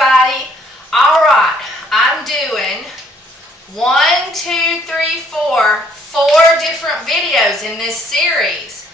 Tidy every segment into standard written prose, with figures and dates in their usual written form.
everybody. All right, I'm doing 1, 2, 3, 4 different videos in this series.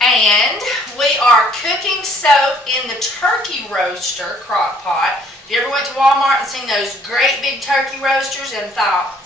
And we are cooking soap in the turkey roaster crock pot. If you ever went to Walmart and seen those great big turkey roasters and thought,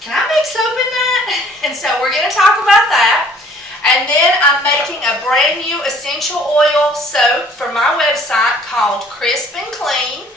can I make soap in that? And so we're going to talk about that. And then I'm making a brand new essential oil soap for my website called Crisp and Clean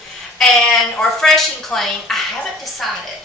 or Fresh and Clean. I haven't decided.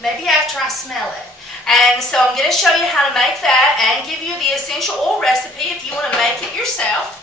Maybe after I smell it. And so I'm going to show you how to make that and give you the essential oil recipe if you want to make it yourself.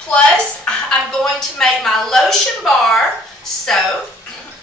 Plus, I'm going to make my lotion bar soap,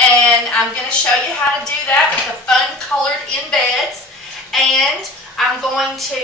and I'm going to show you how to do that with the fun colored embeds. And I'm going to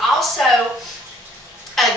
also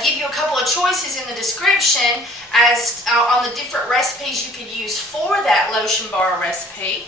give you a couple of choices in the description as on the different recipes you could use for that lotion bar recipe.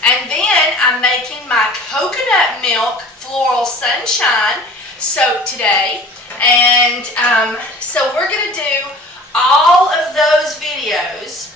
And then I'm making my coconut milk floral sunshine soap today. And so we're going to do all of those videos.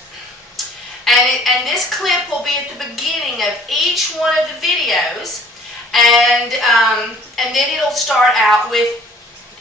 And this clip will be at the beginning of each one of the videos. And then it'll start out with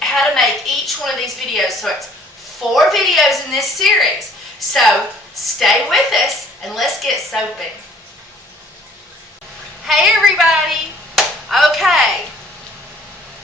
how to make each one of these videos. So it's 4 videos in this series. So stay with us and let's get soaping. Hey everybody! Okay,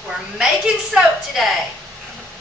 we're making soap today.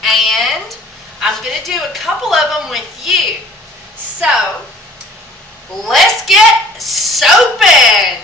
And I'm going to do a couple of them with you. So let's get soaping!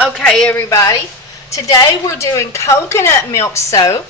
Okay everybody, today we're doing coconut milk soap.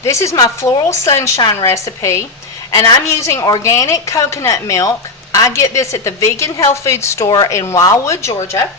This is my floral sunshine recipe, and I'm using organic coconut milk. I get this at the Vegan Health Food Store in Wildwood, Georgia.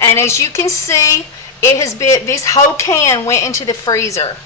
And as you can see, it has been, this whole can went into the freezer.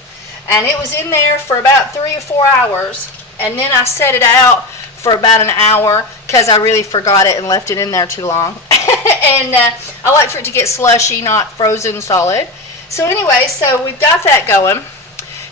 And it was in there for about 3 or 4 hours. And then I set it out for about an hour because I really forgot it and left it in there too long. And I like for it to get slushy, not frozen solid. So anyway, so we've got that going.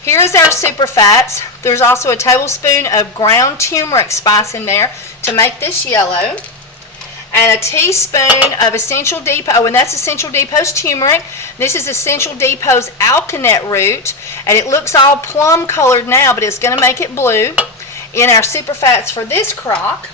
Here's our super fats. There's also a tablespoon of ground turmeric spice in there to make this yellow. And a teaspoon of Essential Depot, and that's Essential Depot's turmeric. This is Essential Depot's alkanet root. And it looks all plum colored now, but it's going to make it blue in our super fats for this crock.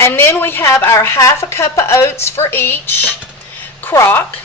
And then we have our ½ cup of oats for each crock.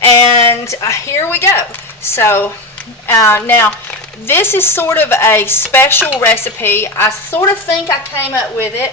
And here we go. So now this is sort of a special recipe. I sort of think I came up with it.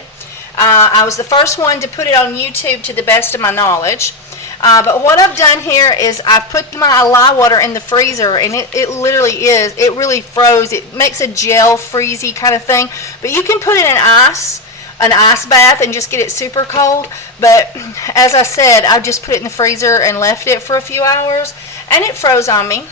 I was the first one to put it on YouTube to the best of my knowledge. But what I've done here is I've put my lye water in the freezer, and it literally is. It really froze. It makes a gel freezy kind of thing. But you can put it in an ice bath and just get it super cold. But as I said, I just put it in the freezer and left it for a few hours, and it froze on me.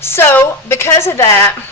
So because of that,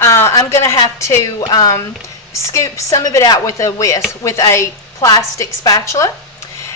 I'm going to have to scoop some of it out with a whisk, with a plastic spatula.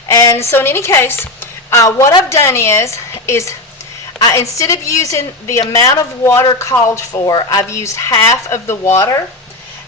And so in any case, what I've done is instead of using the amount of water called for, I've used half of the water,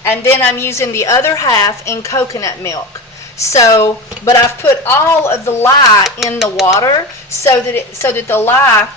and then I'm using the other half in coconut milk. So, but I've put all of the lye in the water so that the lye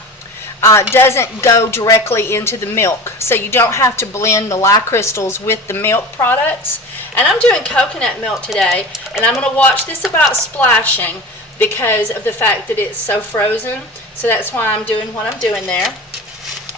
doesn't go directly into the milk. So you don't have to blend the lye crystals with the milk products. And I'm doing coconut milk today, and I'm going to watch this about splashing because of the fact that it's so frozen. So that's why I'm doing what I'm doing there.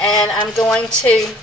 And I'm going to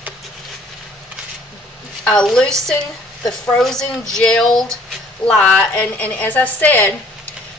loosen the frozen gelled lye. And as I said,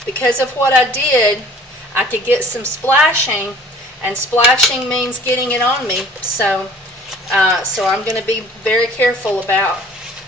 because of what I did, I could get some splashing. And splashing means getting it on me, so I'm going to be very careful about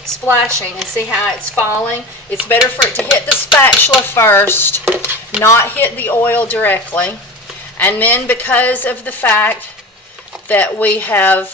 splashing. And see how it's falling? It's better for it to hit the spatula first, not hit the oil directly. And then because of the fact that we have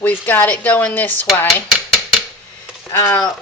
we've got it going this way,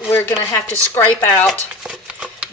we're going to have to scrape out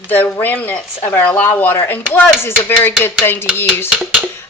the remnants of our lye water. And gloves is a very good thing to use.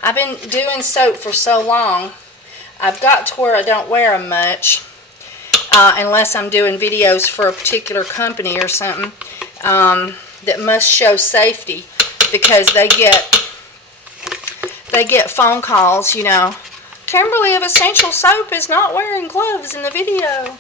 I've been doing soap for so long, I've got to where I don't wear them much. unless I'm doing videos for a particular company or something that must show safety, because they get phone calls, you know, Kimberly of Essential Soap is not wearing gloves in the video.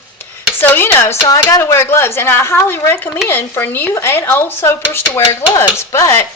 So, you know, so I got to wear gloves, and I highly recommend for new and old soapers to wear gloves, but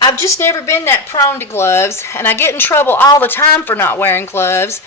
I've just never been that prone to gloves, and I get in trouble all the time for not wearing gloves.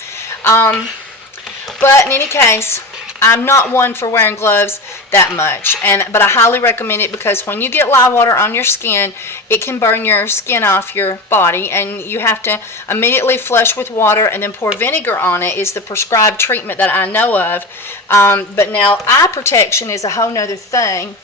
But in any case, I'm not one for wearing gloves that much, but I highly recommend it, because when you get lye water on your skin, it can burn your skin off your body, and you have to immediately flush with water and then pour vinegar on it. Is the prescribed treatment that I know of. But now eye protection is a whole nother thing,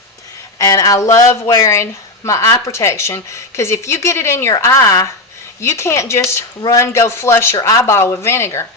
and I love wearing my eye protection, because if you get it in your eye, you can't just go flush your eyeball with vinegar.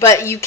But you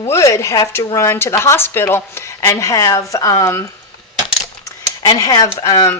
would have to run to the hospital and have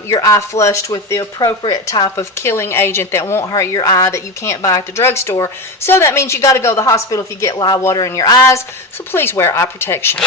your eye flushed with the appropriate type of killing agent that won't hurt your eye, that you can't buy at the drugstore. So that means you got to go to the hospital if you get lye water in your eyes. So please wear eye protection.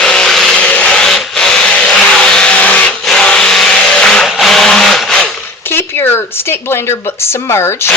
Keep your stick blender submerged.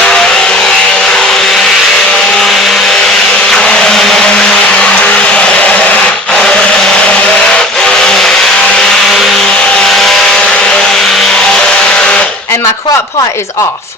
And my crock pot is off.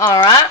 Alright,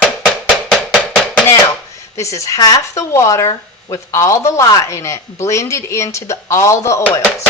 now this is half the water with all the lye in it blended into all the oils.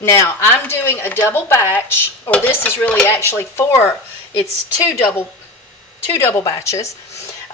Now I'm doing a double batch, or this is really actually it's two double batches,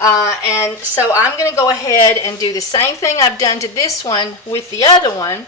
and so I'm going to go ahead and do the same thing I've done to this one with the other one.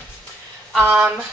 As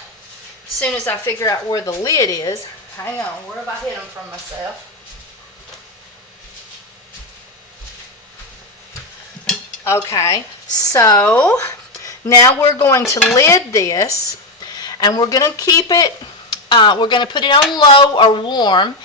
soon as I figure out where the lid is. Hang on, where have I hidden them from myself? Okay, so now we're going to lid this, and we're going to keep it, we're going to put it on low or warm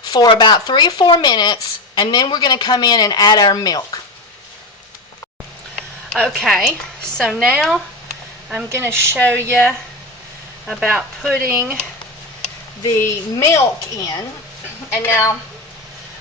for about 3 or 4 minutes, and then we're going to come in and add our milk. Okay, so now I'm going to show you about putting the milk in. And now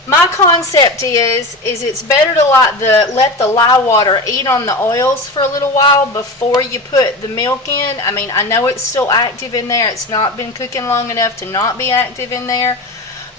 my concept is it's better to let the lye water eat on the oils for a little while before you put the milk in. I mean, I know it's still active in there. It's not been cooking long enough to not be active in there,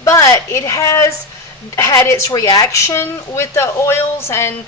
but it has had its reaction with the oils and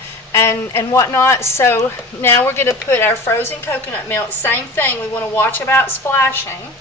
whatnot. So now we're going to put our frozen coconut milk. Same thing. We want to watch about splashing.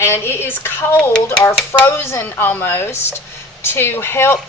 And it is cold or frozen almost to help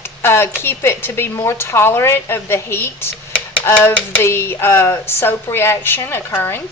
keep it to be more tolerant of the heat of the soap reaction occurring.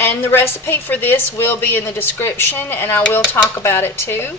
And the recipe for this will be in the description, and I will talk about it too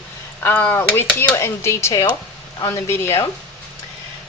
with you in detail on the video.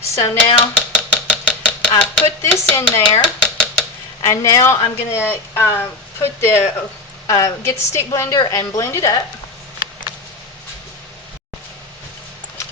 So now I've put this in there, and now I'm going to get the stick blender and blend it up.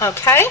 Okay.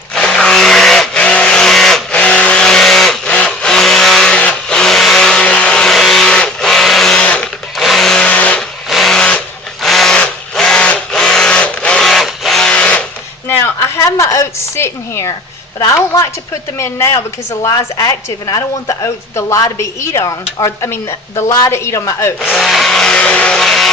Now I have my oats sitting here, but I don't like to put them in now because the lye's active, and I don't want the lye to be eat on, or I mean the lye to eat on my oats.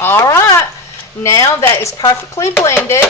Alright, Now that is perfectly blended,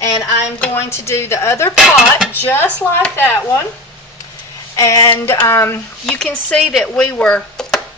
and I'm going to do the other pot just like that one. And you can see that we were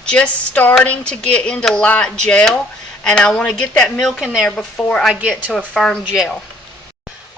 just starting to get into light gel, and I want to get that milk in there before I get to a firm gel.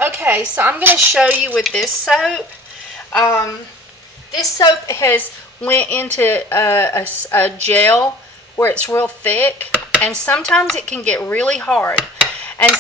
Okay, so I'm going to show you with this soap. This soap has went into a gel where it's real thick, and sometimes it can get really hard. And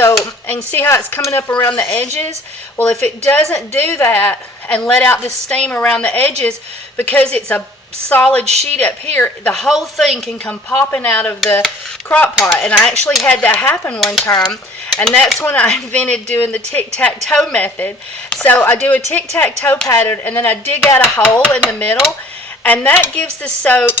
see how it's coming up around the edges? Well, if it doesn't do that and let out the steam around the edges, because it's a solid sheet up here, the whole thing can come popping out of the crock pot. And I actually had that happen one time, and that's when I invented doing the tic-tac-toe method. So I do a tic-tac-toe pattern, and then I dig out a hole in the middle, and that gives the soap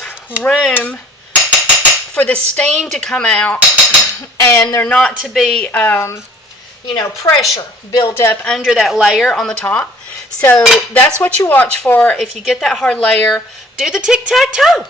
room for the steam to come out, and there not to be pressure built up under that layer on the top. So that's what you watch for. If you get that hard layer, do the tic-tac-toe.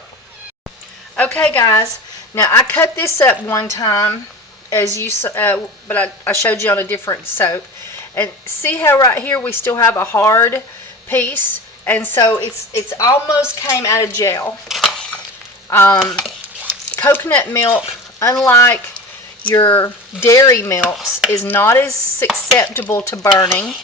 Okay guys, now I cut this up one time but I showed you on a different soap, and see how right here we still have a hard piece, and so it's almost came out of gel. Coconut milk, unlike your dairy milks, is not as susceptible to burning,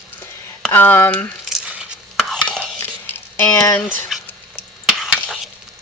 and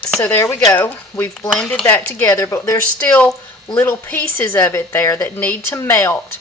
so there we go. We've blended that together, but there's still little pieces of it there that need to melt.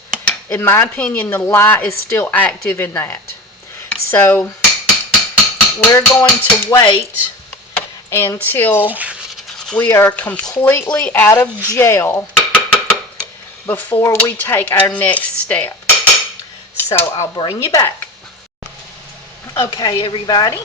In my opinion, the lye is still active in that. So we're going to wait until we are completely out of gel before we take our next step. So I'll bring you back. Okay, everybody.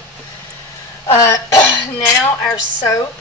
Now our soap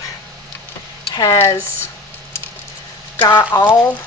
has got all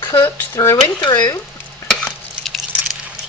cooked through and through,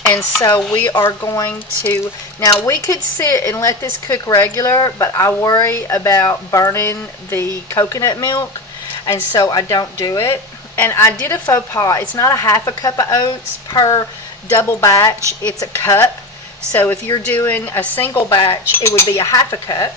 and so we are going to, now we could sit and let this cook regular, but I worry about burning the coconut milk, and so I don't do it. And I did a faux pas. It's not a half a cup of oats per double batch, it's a cup. So if you're doing a single batch, it would be a half a cup.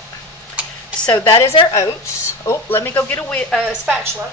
So that is our oats. Oh, let me go get a spatula.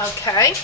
Okay,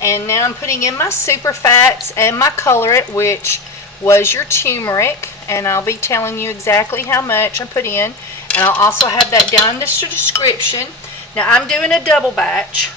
and now I'm putting in my super fats and my colorant, which was your turmeric, and I'll be telling you exactly how much I put in, and I'll also have that down in the description. Now I'm doing a double batch,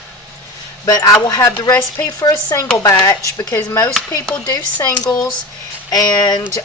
but I will have the recipe for a single batch because most people do singles, and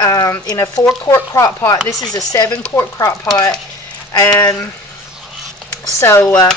in a 4-quart crock pot. This is a 7-quart crock pot, and so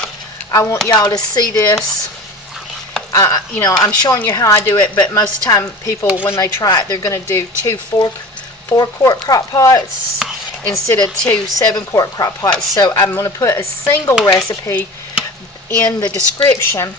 I want y'all to see this. I'm showing you how I do it, but most of the time people, when they try it, they're going to do 2 4-quart crock pots instead of 2 7-quart crock pots. So I'm going to put a single recipe in the description,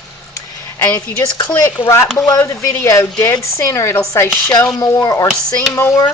and if you just click right below the video, dead center, it'll say show more or see more,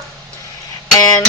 and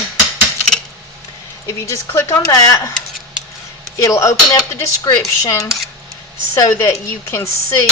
if you just click on that, it'll open up the description so that you can see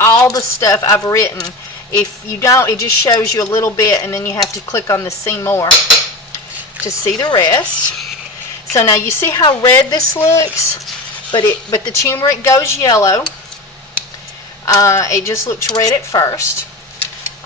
all the stuff I've written. If you don't, it just shows you a little bit, and then you have to click on the see more to see the rest. So now you see how red this looks, but the turmeric goes yellow. It just looks red at first.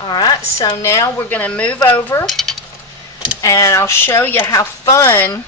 Alright, so now we're going to move over, and I'll show you how fun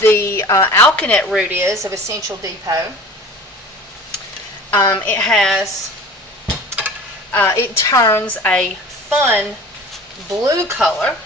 the alkanet root is of Essential Depot. It turns a fun blue color.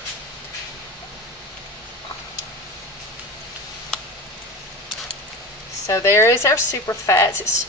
So there is our super fats.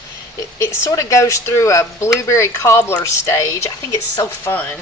It sort of goes through a blueberry cobbler stage. I think it's so fun.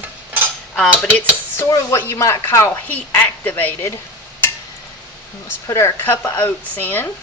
But it's sort of what you might call heat activated. Let's put our cup of oats in.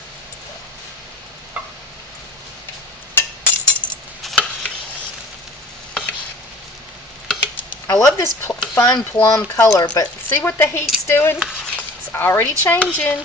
I love this fun plum color, but see what the heat's doing? It's already changing.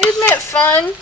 Isn't that fun?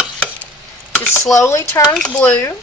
Just slowly turns blue.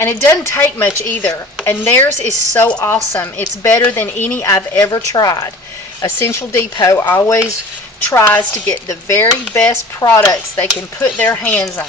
And it doesn't take much either. And theirs is so awesome. It's better than any I've ever tried. Essential Depot always tries to get the very best products they can put their hands on.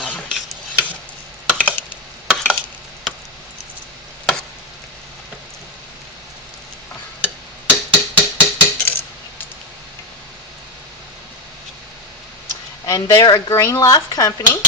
And they're a Green Life company.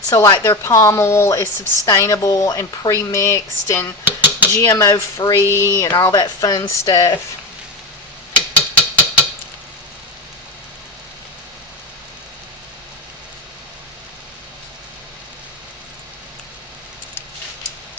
So like their palm oil is sustainable and pre-mixed and GMO free and all that fun stuff.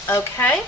Okay.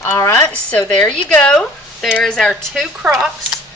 Alright, so there you go. There's our 2 crocks.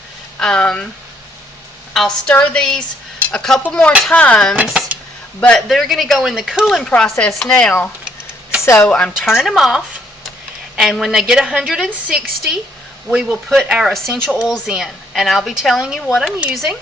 I'll stir these a couple more times, but they're going to go in the cooling process now. So I'm turning them off, and when they get 160, we will put our essential oils in, and I'll be telling you what I'm using.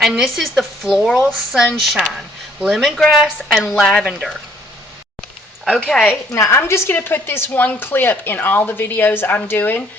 And this is the Floral Sunshine, lemongrass and lavender. Okay, now I'm just going to put this one clip in all the videos I'm doing.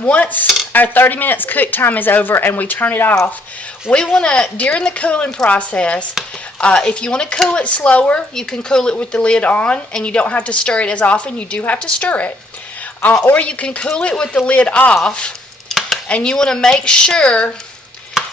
Once our 30 minutes cook time is over and we turn it off, we want to, during the cooling process, if you want to cool it slower, you can cool it with the lid on and you don't have to stir it as often. You do have to stir it. Or you can cool it with the lid off, and you want to make sure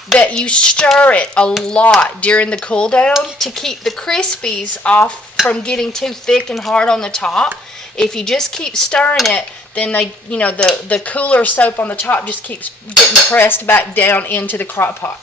that you stir it a lot during the cool down to keep the crispies off from getting too thick and hard on the top. If you just keep stirring it, then the cooler soap on the top just keeps getting pressed back down into the crock pot.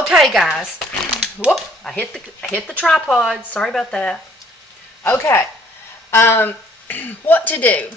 Okay, guys. Whoop! I hit the tripod. Sorry about that. Okay. What to do?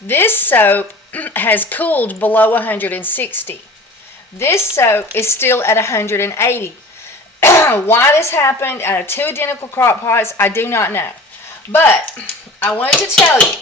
This soap has cooled below 160. This soap is still at 180. Why this happened out of 2 identical crock pots, I do not know. But I wanted to tell you,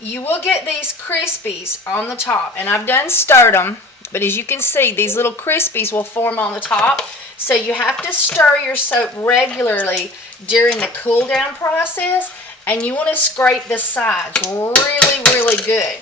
you will get these crispies on the top. And I've done stirred them, but as you can see, these little crispies will form on the top. So you have to stir your soap regularly during the cool down process. And you want to scrape the sides really, really good.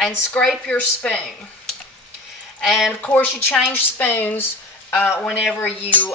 And scrape your spoon. And of course you change spoons whenever you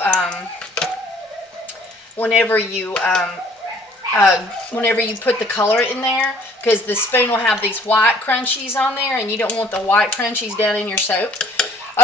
put the color in there, because the spoon will have these white crunchies on there and you don't want the white crunchies down in your soap.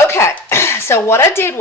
Okay, so what I did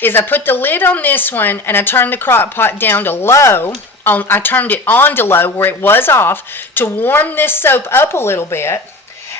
is I put the lid on this one and I turned the crock pot down to low. I turned it on to low where it was off to warm this soap up a little bit.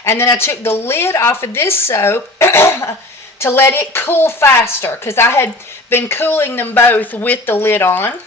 And then I took the lid off of this soap to let it cool faster, because I had been cooling them both with the lid on.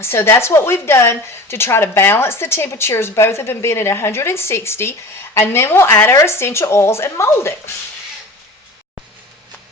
So that's what we've done to try to balance the temperatures, both of them being at 160. And then we'll add our essential oils and mold it.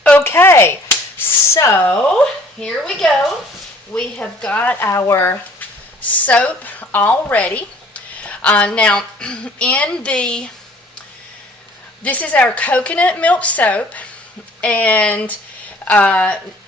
Okay, so here we go. We have got our soap all ready. Now, this is our coconut milk soap, and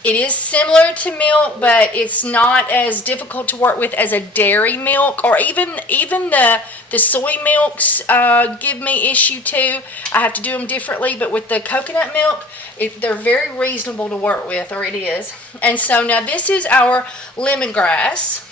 it is similar to milk, but it's not as difficult to work with as a dairy milk, or even the soy milks give me issue too. I have to do them differently, but with the coconut milk, they're very reasonable to work with, or it is. And so now this is our lemongrass,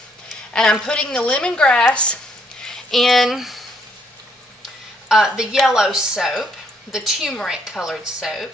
and I'm putting the lemongrass in the yellow soap, the turmeric colored soap.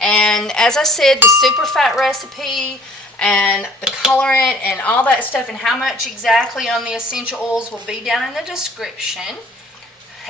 And as I said, the super fat recipe and the colorant and all that stuff and how much exactly on the essential oils will be down in the description.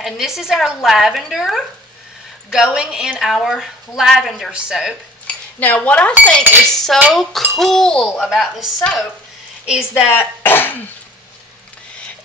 And this is our lavender going in our lavender soap. Now what I think is so cool about this soap is that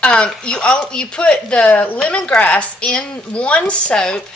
You put the lemongrass in one soap,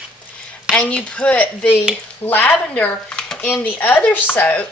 and you put the lavender in the other soap.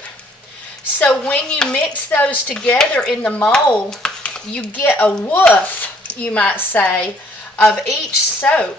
So when you mix those together in the mold, you get a woof, you might say, of each soap,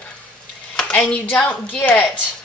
and you don't get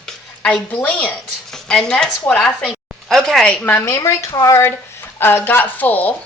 a blend. And that's what I think. Okay, my memory card got full,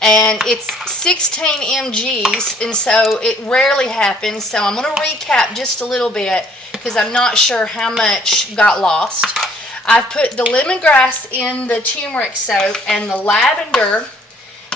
and it's 16 mgs, and so it rarely happens. So I'm going to recap just a little bit because I'm not sure how much got lost. I've put the lemongrass in the turmeric soap and the lavender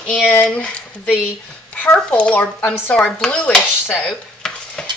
in the purple, or I'm sorry, bluish soap.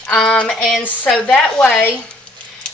And so that way,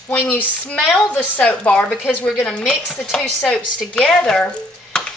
when you smell the soap bar, because we're going to mix the two soaps together,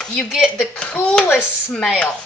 you get the coolest smell,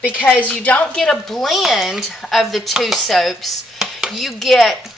because you don't get a blend of the two soaps. You get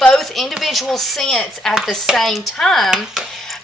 both individual scents at the same time,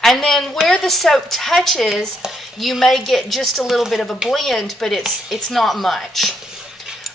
and then where the soap touches, you may get just a little bit of a blend, but it's not much.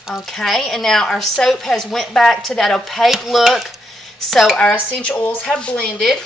Okay, and now our soap has went back to that opaque look, so our essential oils have blended.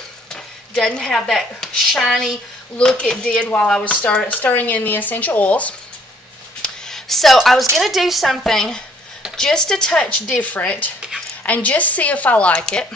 Doesn't have that shiny look it did while I was stirring in the essential oils. So I was going to do something just a touch different and just see if I like it.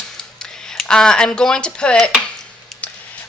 I'm going to put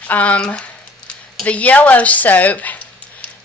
the yellow soap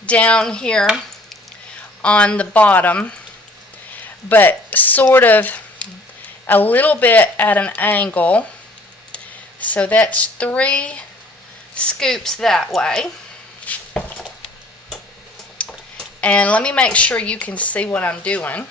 down here on the bottom, but sort of a little bit at an angle. So that's 3 scoops that way. And let me make sure you can see what I'm doing.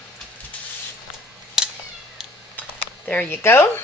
There you go.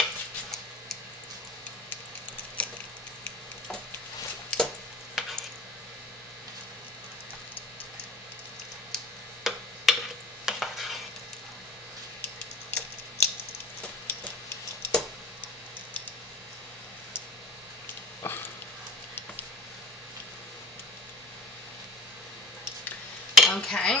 Okay.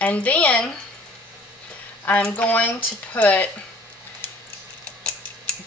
And then I'm going to put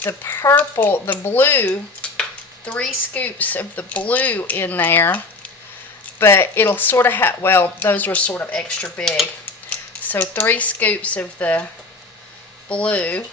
the blue, 3 scoops of the blue in there, but it'll sort of have, well, those were sort of extra big. So 3 scoops of the blue.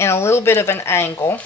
In a little bit of an angle.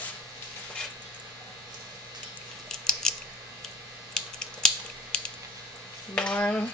One,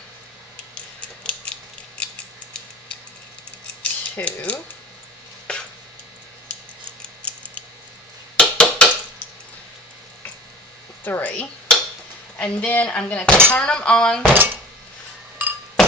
2, 3, and then I'm going to turn them on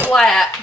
flat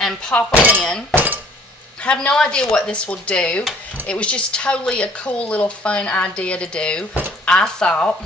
and pop them in. I have no idea what this will do. It was just totally a cool little fun idea to do, I thought.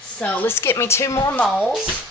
So let's get me 2 more molds,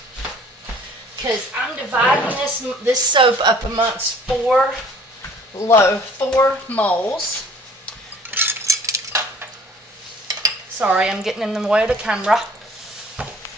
because I'm dividing this soap up amongst 4 molds. Sorry, I'm getting in the way of the camera.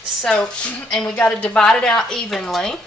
So, and we got to divide it out evenly.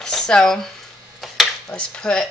So let's put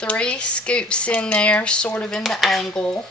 3 scoops in there, sort of in the angle.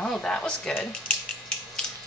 Oh, that was good.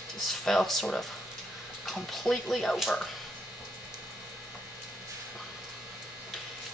Just fell sort of completely over.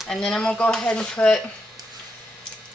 And then I'm going to go ahead and put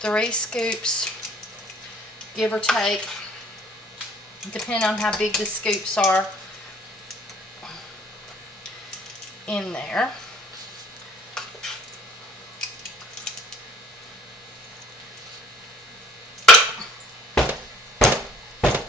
3 scoops, give or take, depending on how big the scoops are, in there.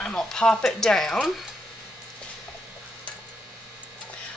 I'm going to pop it down.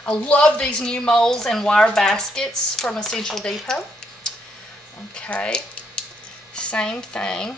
I love these new molds and wire baskets from Essential Depot. Okay, same thing,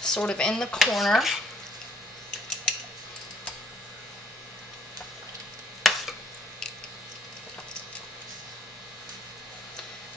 sort of in the corner.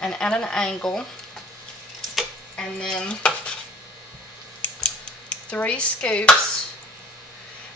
And at an angle. and then 3 scoops.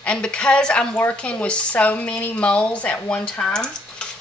And because I'm working with so many molds at one time,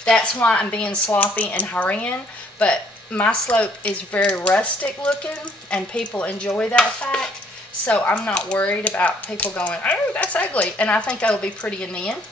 that's why I'm being sloppy and hurrying. But my slope is very rustic looking, and people enjoy that fact. So I'm not worried about people going, oh, that's ugly. And I think that'll be pretty in the end.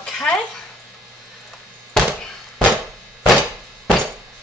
Okay.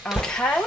Okay.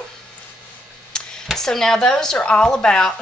So now those are all about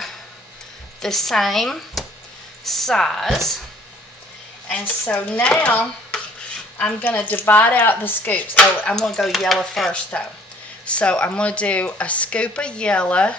the same size. And so now I'm going to divide out the scoops. Oh, I'm going to go yellow first though. So I'm going to do a scoop of yellow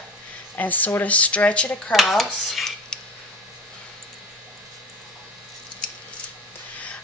and sort of stretch it across.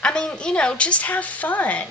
I mean, you know, just have fun.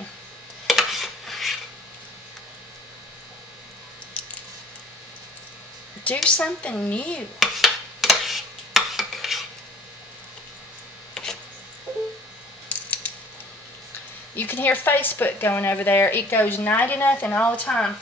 Do something new. You can hear Facebook going over there. It goes 90-0 all the time.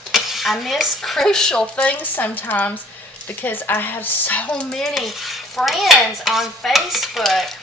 I miss crucial things sometimes because I have so many friends on Facebook.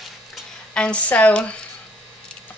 And so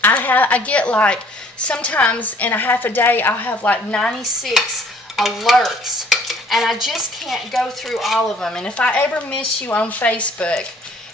I get like, sometimes in a half a day, I'll have like 96 alerts. And I just can't go through all of them. And if I ever miss you on Facebook,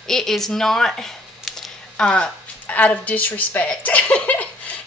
it is not out of disrespect.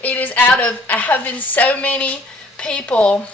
It is out of having so many people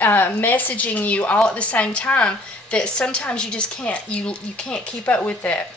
messaging you all at the same time that sometimes you just can't, you can't keep up with it.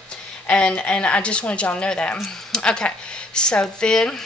And I just wanted y'all to know that. Okay, so then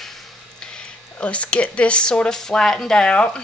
let's get this sort of flattened out.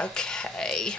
Okay,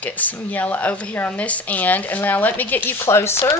get some yellow over here on this end, and now let me get you closer.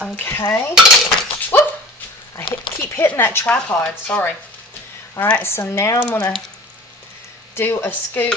Okay. Whoop! Keep hitting that tripod, sorry. Alright, so now I'm going to do a scoop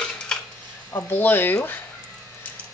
of blue,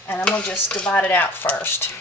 and I'm going to just divide it out first.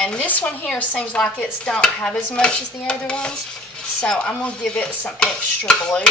And this one here seems like it don't have as much as the other ones, so I'm going to give it some extra blue.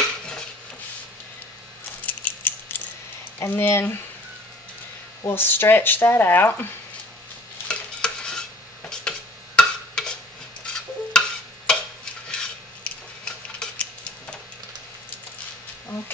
And then we'll stretch that out.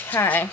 Okay.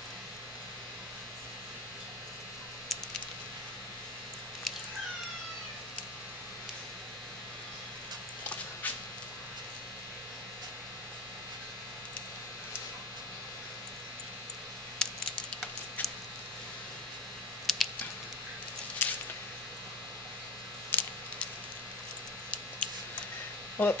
Whoop.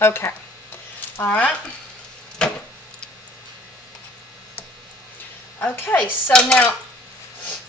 Okay. Alright. Okay, so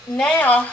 now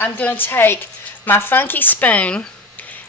I'm going to take my funky spoon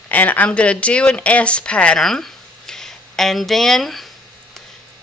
and I'm going to do an S pattern, and then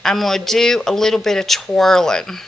I'm going to do a little bit of twirling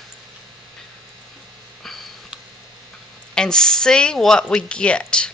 and see what we get.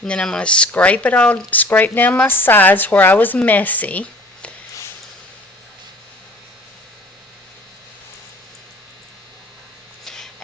And then I'm going to scrape down my sides where I was messy.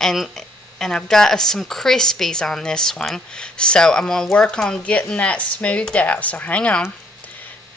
And I've got some crispies on this one, so I'm going to work on getting that smoothed out. So hang on.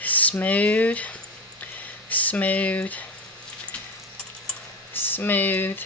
Smooth, smooth, smooth.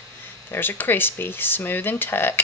There's a crispy. Smooth and tuck.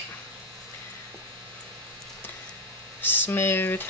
Smooth,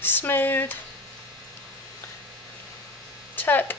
smooth, tuck,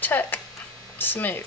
tuck, smooth.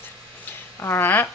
Alright.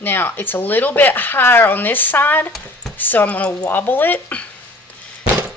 Now, it's a little bit higher on this side, so I'm going to wobble it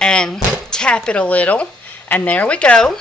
and tap it a little. And there we go.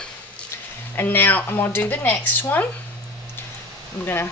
And now I'm going to do the next one. I'm going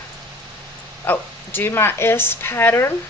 to do my S pattern.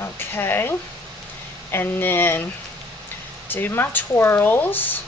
Okay. And then do my twirls.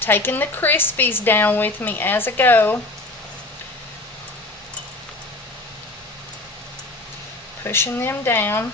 Taking the crispies down with me as I go. pushing them down.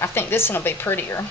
I think this one will be prettier.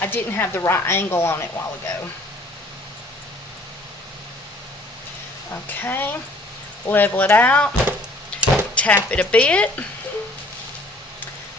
I didn't have the right angle on it a while ago. Okay, level it out, tap it a bit,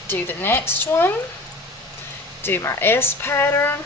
do the next one, do my S pattern,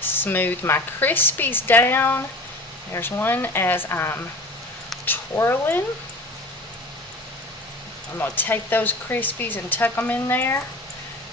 smooth my crispies down. There's one as I'm twirling. I'm going to take those crispies and tuck them in there.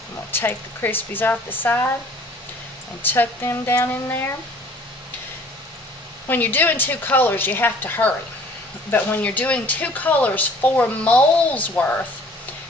I'm going to take the crispies off the side and tuck them down in there. When you're doing 2 colors, you have to hurry. But when you're doing 2 colors, 4 moles worth,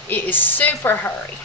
it is super hurry.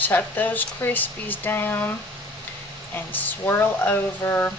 Tuck those crispies down and swirl over,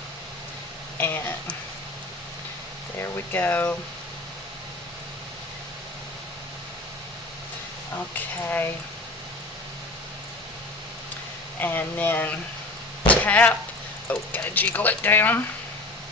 and there we go. Okay, and then tap. Oh, gotta jiggle it down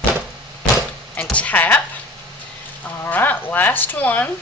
and tap. All right, last one.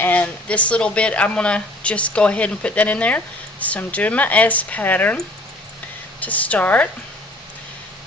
And this little bit, I'm gonna just go ahead and put that in there. So I'm doing my S pattern to start,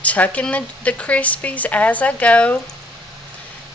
tucking the crispies as I go,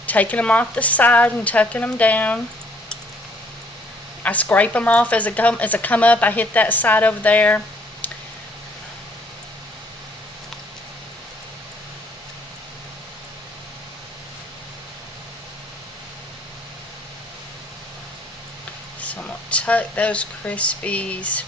taking them off the side and tucking them down. I scrape them off as I come up. I hit that side over there. So I'm going to tuck those crispies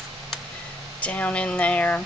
down in there.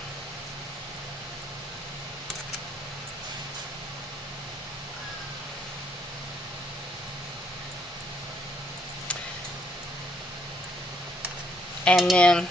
And then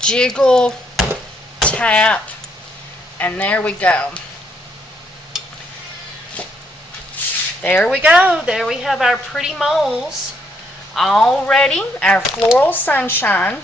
jiggle, tap, and there we go. There we go. There we have our pretty moles all ready, our floral sunshine.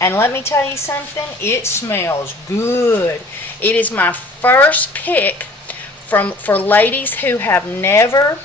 And let me tell you something, it smells good. It is my first pick for ladies who have never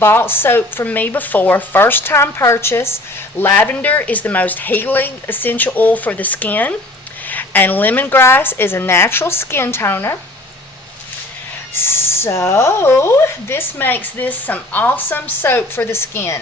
bought soap from me before. First time purchase. Lavender is the most healing essential oil for the skin, and lemongrass is a natural skin toner. So this makes this some awesome soap for the skin,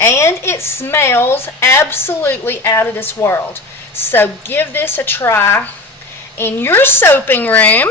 and it smells absolutely out of this world. So give this a try in your soaping room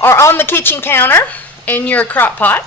or on the kitchen counter in your crock pot,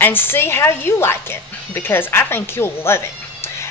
and see how you like it, because I think you'll love it.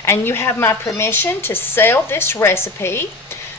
And you have my permission to sell this recipe.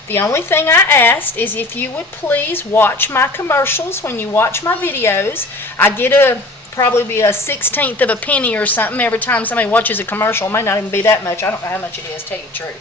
The only thing I asked is if you would please watch my commercials when you watch my videos. I get probably be a 1/16 of a penny or something every time somebody watches a commercial. It might not even be that much. I don't know how much it is, tell you the truth.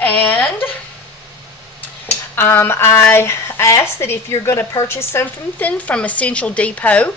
And I ask that if you're going to purchase something from Essential Depot,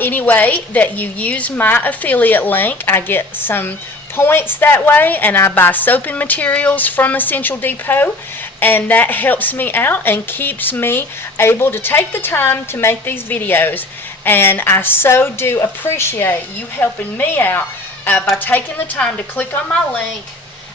anyway, that you use my affiliate link. I get some points that way, and I buy soaping materials from Essential Depot, and that helps me out and keeps me able to take the time to make these videos. And I so do appreciate you helping me out by taking the time to click on my link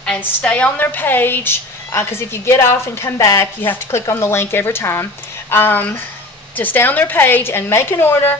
and stay on their page, because if you get off and come back, you have to click on the link every time, to stay on their page and make an order,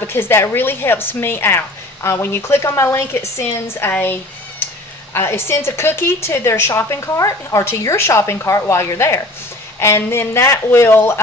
because that really helps me out. When you click on my link, it sends a cookie to their shopping cart, or to your shopping cart while you're there, and then that will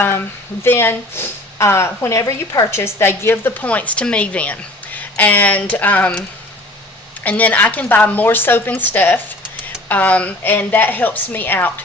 whenever you purchase, they give the points to me then, and then I can buy more soap and stuff, and that helps me out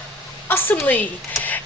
awesomely.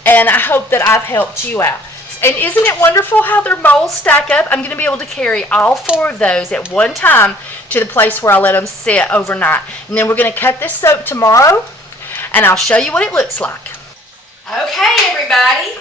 And I hope that I've helped you out. And isn't it wonderful how their molds stack up? I'm going to be able to carry all 4 of those at one time to the place where I let them sit overnight. And then we're going to cut this soap tomorrow, and I'll show you what it looks like. Okay, everybody,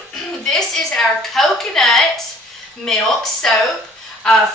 this is our coconut milk soap,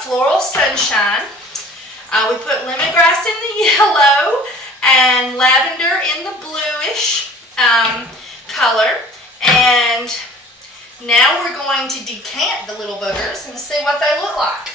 Floral Sunshine. We put lemongrass in the yellow and lavender in the bluish color. And now we're going to decant the little boogers and see what they look like.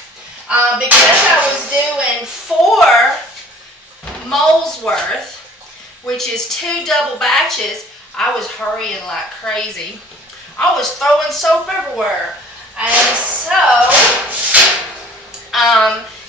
Because I was doing 4 moles worth, which is 2 double batches, I was hurrying like crazy. I was throwing soap everywhere. And so,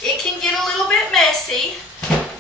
it can get a little bit messy,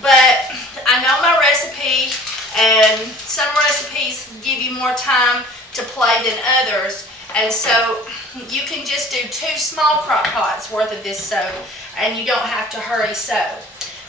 but I know my recipe, and some recipes give you more time to play than others. And so, you can just do 2 small crock pots worth of this soap, and you don't have to hurry sew,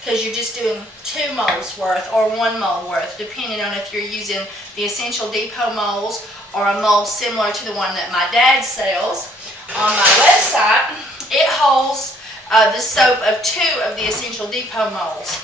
because you're just doing 2 moles worth or 1 mole worth, depending on if you're using the Essential Depot moles or a mold similar to the one that my dad sells. On my website, it holds the soap of 2 of the Essential Depot molds.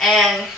And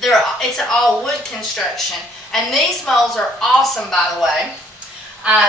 it's an all wood construction. And these molds are awesome, by the way.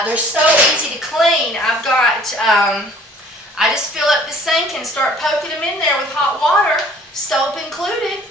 They're so easy to clean. I've got, I just fill up the sink and start poking them in there with hot water, soap included,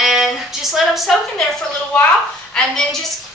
and just let them soak in there for a little while, and then just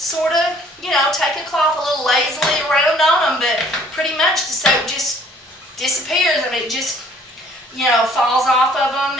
sort of, you know, take a cloth a little lazily around on them, but pretty much the soap just disappears. I mean, it just, you know, falls off of them,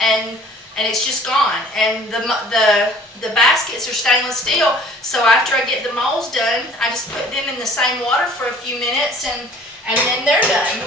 and it's just gone. And the baskets are stainless steel, so after I get the molds done, I just put them in the same water for a few minutes, and then they're done.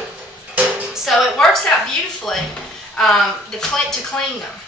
So it works out beautifully to clean them.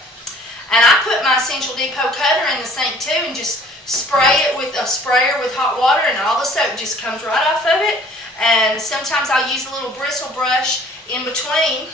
And I put my Essential Depot cutter in the sink too, and just spray it with a sprayer with hot water, and all the soap just comes right off of it. And sometimes I'll use a little bristle brush in between,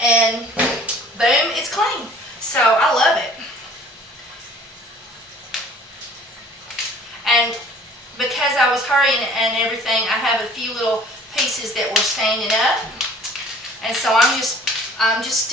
and boom, it's clean. So I love it. And because I was hurrying and everything, I have a few little pieces that were standing up, and so I'm just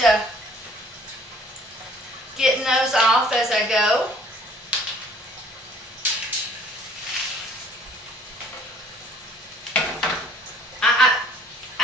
getting those off as I go.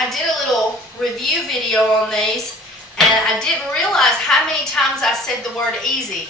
I did a little review video on these, and I didn't realize how many times I said the word easy,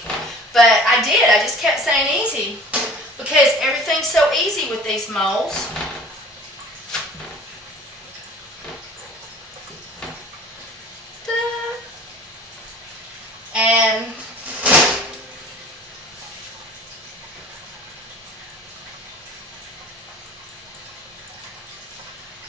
but I did. I just kept saying easy because everything's so easy with these molds. And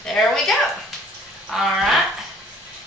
there we go. Alright,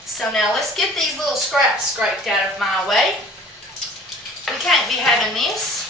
so now let's get these little scraps scraped out of my way. We can't be having this.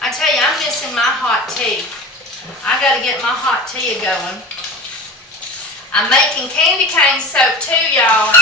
I tell you, I'm missing my hot tea. I got to get my hot tea going. I'm making candy cane soap too, y'all.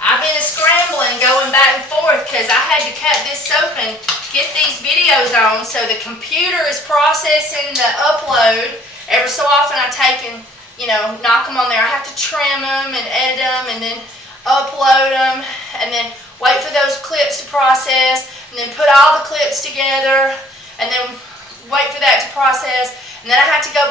I've been scrambling, going back and forth, because I had to cut this soap and get these videos on, so the computer is processing the upload. Every so often I take and, you know, knock them on there. I have to trim them and edit them and then upload them, and then wait for those clips to process, and then put all the clips together, and then wait for that to process, and then I have to go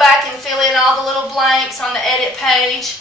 back and fill in all the little blanks on the edit page.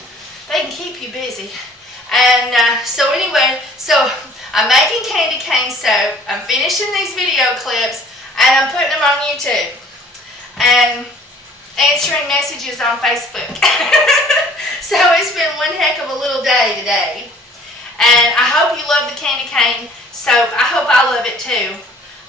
They can keep you busy. And so anyway, so I'm making candy cane soap, I'm finishing these video clips, and I'm putting them on YouTube, and answering messages on Facebook. So it's been one heck of a little day today. And I hope you love the candy cane soap. I hope I love it too.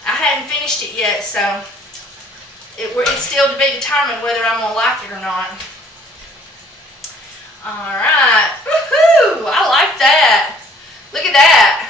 I hadn't finished it yet, so it's still to be determined whether I'm going to like it or not. Alright. Woohoo! I like that. Look at that.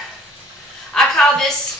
I call this,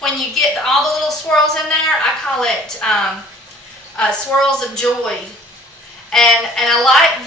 when you get all the little swirls in there, I call it swirls of joy. And I like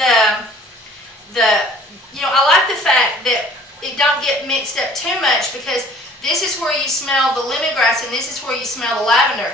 I like the fact that it don't get mixed up too much, because this is where you smell the lemongrass and this is where you smell the lavender.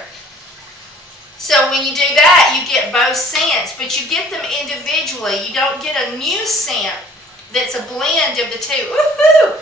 So when you do that, you get both scents, but you get them individually. You don't get a new scent that's a blend of the two. Woohoo!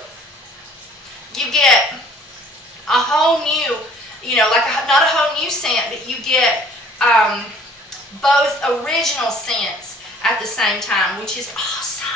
You get a whole new, like not a whole new scent, but you get both original scents at the same time, which is awesome.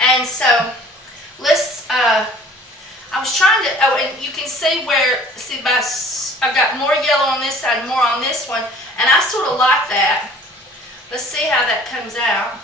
And so let's, I was trying to, oh, and you can see where, I've got more yellow on this side, more on this one, and I sort of like that. Let's see how that comes out.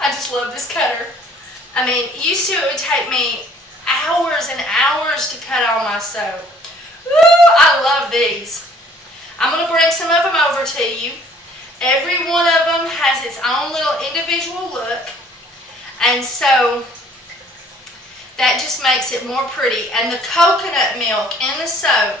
I just love this cutter. I mean, used to it would take me hours and hours to cut all my soap. Woo, I love these. I'm going to bring some of them over to you. Every one of them has its own little individual look, and so that just makes it more pretty. And the coconut milk in the soap,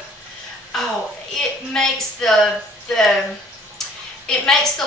oh, it makes the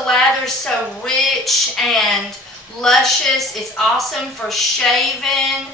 lather so rich and luscious. It's awesome for shaving.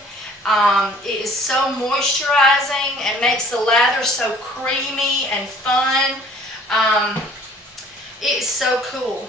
It is so moisturizing and makes the lather so creamy and fun. It is so cool,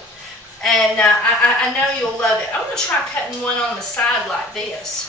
and I know you'll love it. I'm going to try cutting one on the side like this.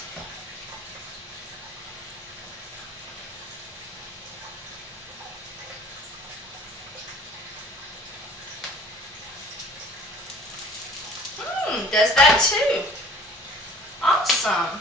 Does that too. Awesome.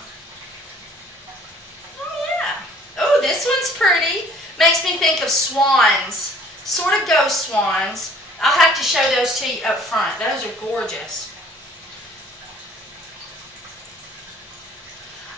Oh yeah. Oh, this one's pretty. Makes me think of swans, sort of ghost swans. I'll have to show those to you up front. Those are gorgeous.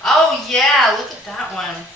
Oh yeah, look at that one.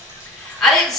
I didn't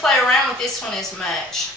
play around with this one as much.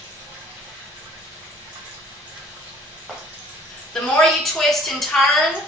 The more you twist and turn,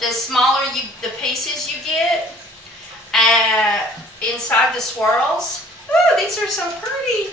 the smaller the pieces you get inside the swirls. Ooh, these are so pretty.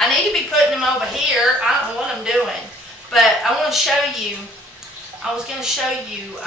I need to be putting them over here. I don't know what I'm doing, but I want to show you. I was going to show you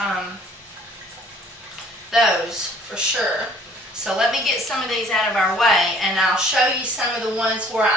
those for sure. So let me get some of these out of our way, and I'll show you some of the ones where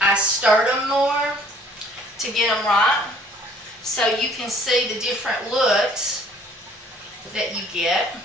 I stir them more to get them right, so you can see the different looks that you get.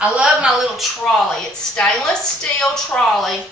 I love my little trolley. It's stainless steel trolley,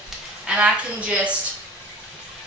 and I can just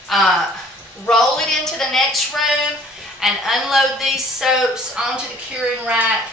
roll it into the next room and unload these soaps onto the curing rack,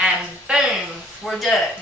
and boom, we're done.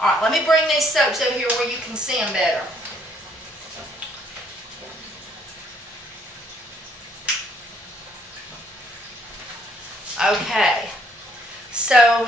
All right, let me bring these soaps over here where you can see them better. Okay, so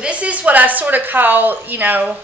this is what I sort of call, well,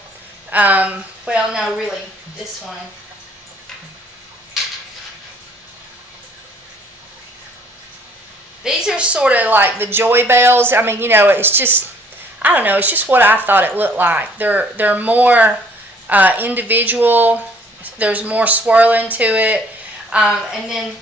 no, really, this one. These are sort of like the joy bells. I mean, it's just, I don't know, it's just what I thought it looked like. They're more individual. There's more swirling to it. And then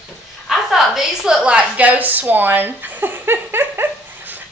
I thought these looked like ghost swan.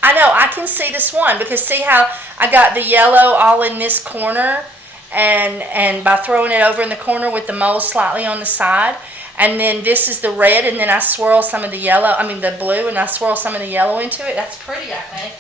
I know, I can see the swan because see how I got the yellow all in this corner, and by throwing it over in the corner with the mold slightly on the side. And then this is the red, and then I swirl some of the yellow, the blue, and I swirl some of the yellow into it. That's pretty, I think.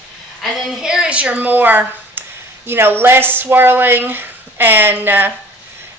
And then here is your more, less swirling, and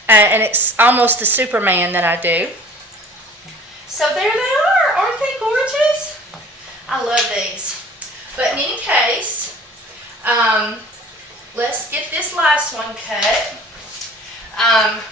it's almost a Superman that I do. So there they are. Aren't they gorgeous? I love these. But in any case, let's get this last one cut.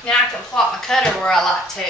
Now I can plot my cutter where I like to.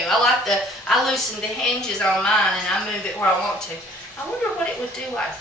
I loosen the hinges on mine and I move it where I want to. I wonder what it would do like.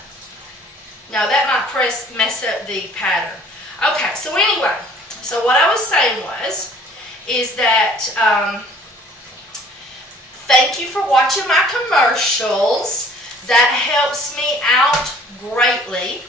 No, that might mess up the pattern. Okay, so anyway, so what I was saying is that thank you for watching my commercials. That helps me out greatly.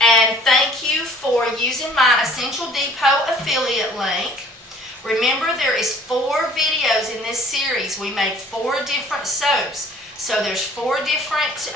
And thank you for using my Essential Depot affiliate link. Remember, there is 4 videos in this series. We made 4 different soaps. So there's 4 different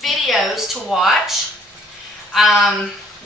videos to watch.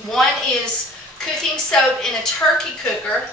One is cooking soap in a turkey cooker,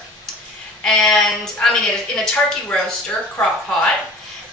and in a turkey roaster crock pot.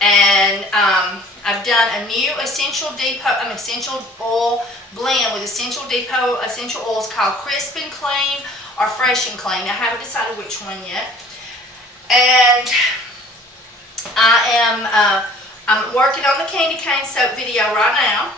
And I've done a new essential oil blend with Essential Depot essential oils called Crisp and Clean or Fresh and Clean. I haven't decided which one yet. And I'm working on the candy cane soap video right now,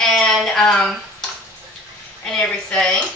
and everything.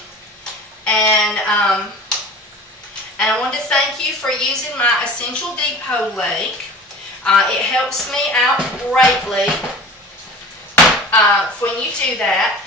And I want to thank you for using my Essential Depot link. It helps me out greatly when you do that.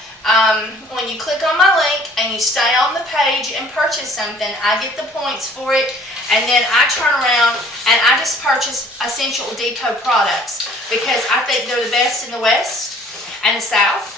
When you click on my link and you stay on the page and purchase something, I get the points for it, and then I turn around and I just purchase Essential Depot products because I think they're the best in the West and the South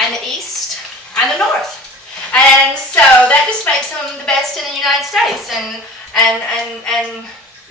and the East and the North. And so that just makes them the best in the United States and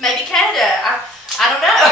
maybe Canada. I don't know.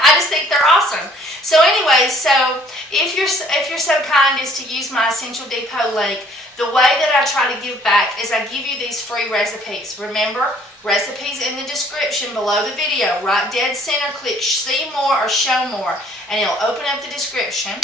I just think they're awesome. So anyway, so if you're so kind as to use my Essential Depot link, the way that I try to give back is I give you these free recipes. Remember, recipes in the description below the video. Right dead center, click see more or show more, and it'll open up the description.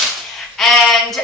And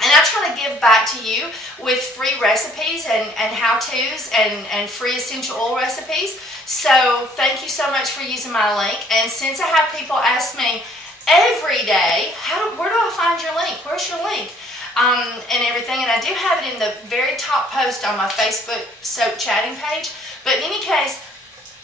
I try to give back to you with free recipes and how-tos and free essential oil recipes. So thank you so much for using my link. And since I have people ask me every day, where do I find your link? Where's your link? And everything. And I do have it in the very top post on my Facebook soap chatting page. But in any case,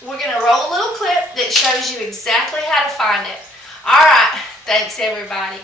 we're going to roll a little clip that shows you exactly how to find it. All right. Thanks, everybody.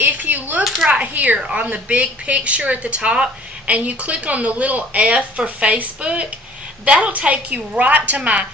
If you look right here on the big picture at the top and you click on the little F for Facebook, that'll take you right to my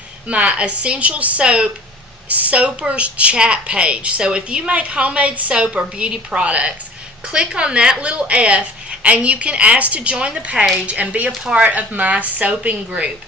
Essential Soapers chat page. So if you make homemade soap or beauty products, click on that little F and you can ask to join the page and be a part of my soaping group.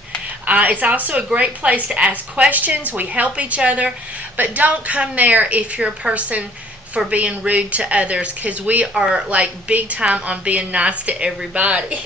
It's also a great place to ask questions. We help each other, but don't come there if you're a person for being rude to others, because we are like big time on being nice to everybody.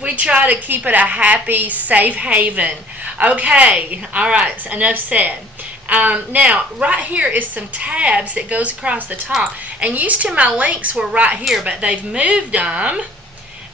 We try to keep it a happy, safe haven. Okay, all right, enough said. Now, right here is some tabs that goes across the top, and used to my links were right here, but they've moved them.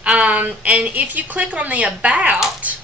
And if you click on the About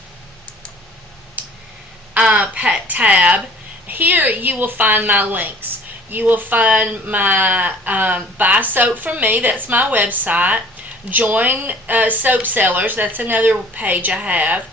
tab, here you will find my links. You will find my Buy Soap From Me, that's my website. Join Soap Sellers, that's another page I have.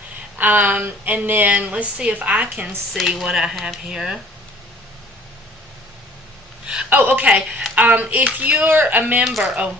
And then let's see if I can see what I have here. Oh, okay. If you're a member,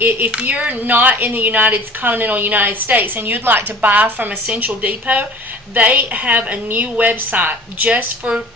if you're not in the continental United States and you'd like to buy from Essential Depot, they have a new website just for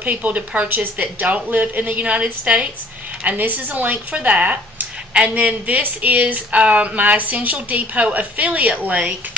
people to purchase that don't live in the United States, and this is a link for that. And then this is my Essential Depot affiliate link,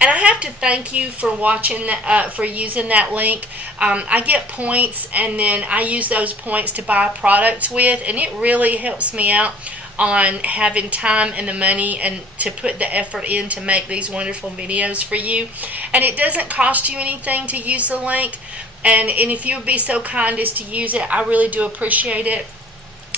and I have to thank you for watching for using that link. I get points, and then I use those points to buy products with, and it really helps me out on having time and the money and to put the effort in to make these wonderful videos for you. And it doesn't cost you anything to use the link. And if you would be so kind as to use it, I really do appreciate it.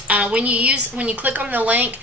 When you click on the link,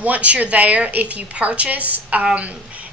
once you're there, if you purchase,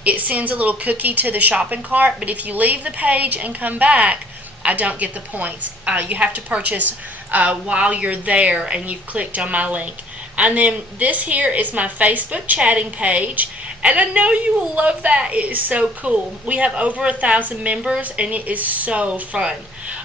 it sends a little cookie to the shopping cart. But if you leave the page and come back, I don't get the points. You have to purchase while you're there and you've clicked on my link. And then this here is my Facebook chatting page, and I know you will love that. It is so cool. We have over 1,000 members, and it is so fun.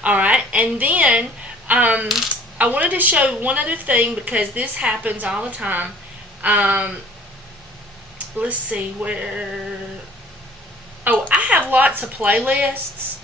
Alright, and then I wanted to show one other thing, because this happens all the time. Let's see where... Oh, I have lots of playlists.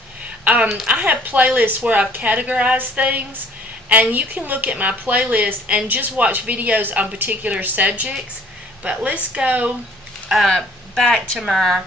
I have playlists where I've categorized things, And you can look at my playlist and just watch videos on particular subjects. But let's go back to my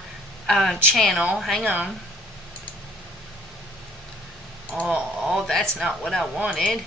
channel. Hang on. Oh, that's not what I wanted.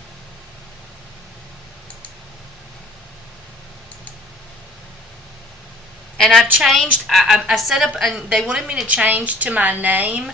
And I've changed, I set up, and they wanted me to change to my name,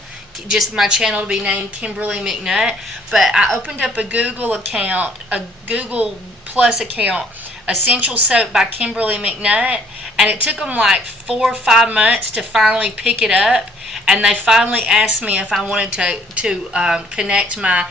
just my channel to be named Kimberly McNutt, but I opened up a Google account, a Google Plus account, Essential Soap by Kimberly McNutt, and it took them like 4 or 5 months to finally pick it up, and they finally asked me if I wanted to connect my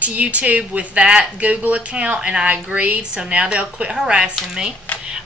to YouTube with that Google account, and I agreed. So now they'll quit harassing me,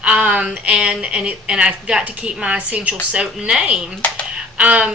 and I've got to keep my Essential Soap name.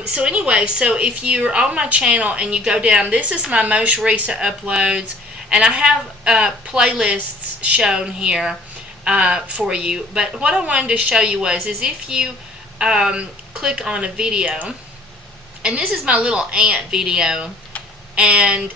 So anyway, so if you're on my channel and you go down, this is my most recent uploads, and I have playlists shown here for you. But what I wanted to show you is if you click on a video, and this is my little ant video. And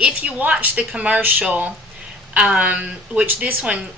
if you watch the commercial, which this one,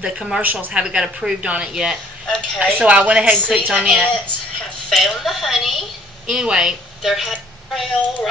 the commercials haven't got approved on it yet. Okay. So I went ahead and clicked on it. Ants have found the honey. Anyway. They're trail.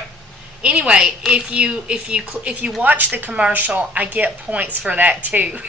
Anyway, if you watch the commercial, I get points for that too.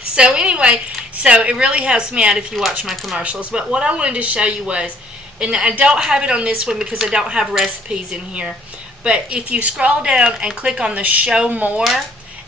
So anyway, so it really helps me out if you watch my commercials. But what I wanted to show you was, and I don't have it on this one because I don't have recipes in here, but if you scroll down and click on the show more,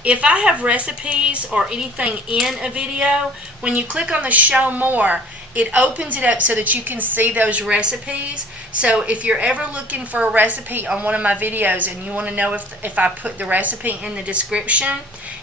if I have recipes or anything in a video, when you click on the show more, it opens it up so that you can see those recipes. So if you're ever looking for a recipe on one of my videos and you want to know if I put the recipe in the description,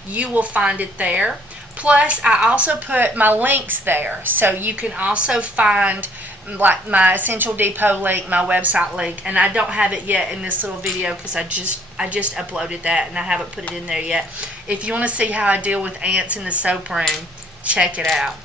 you will find it there. Plus, I also put my links there, so you can also find like my Essential Depot link, my website link, and I don't have it yet in this little video because I just uploaded that and I haven't put it in there yet. If you want to see how I deal with ants in the soap room, check it out.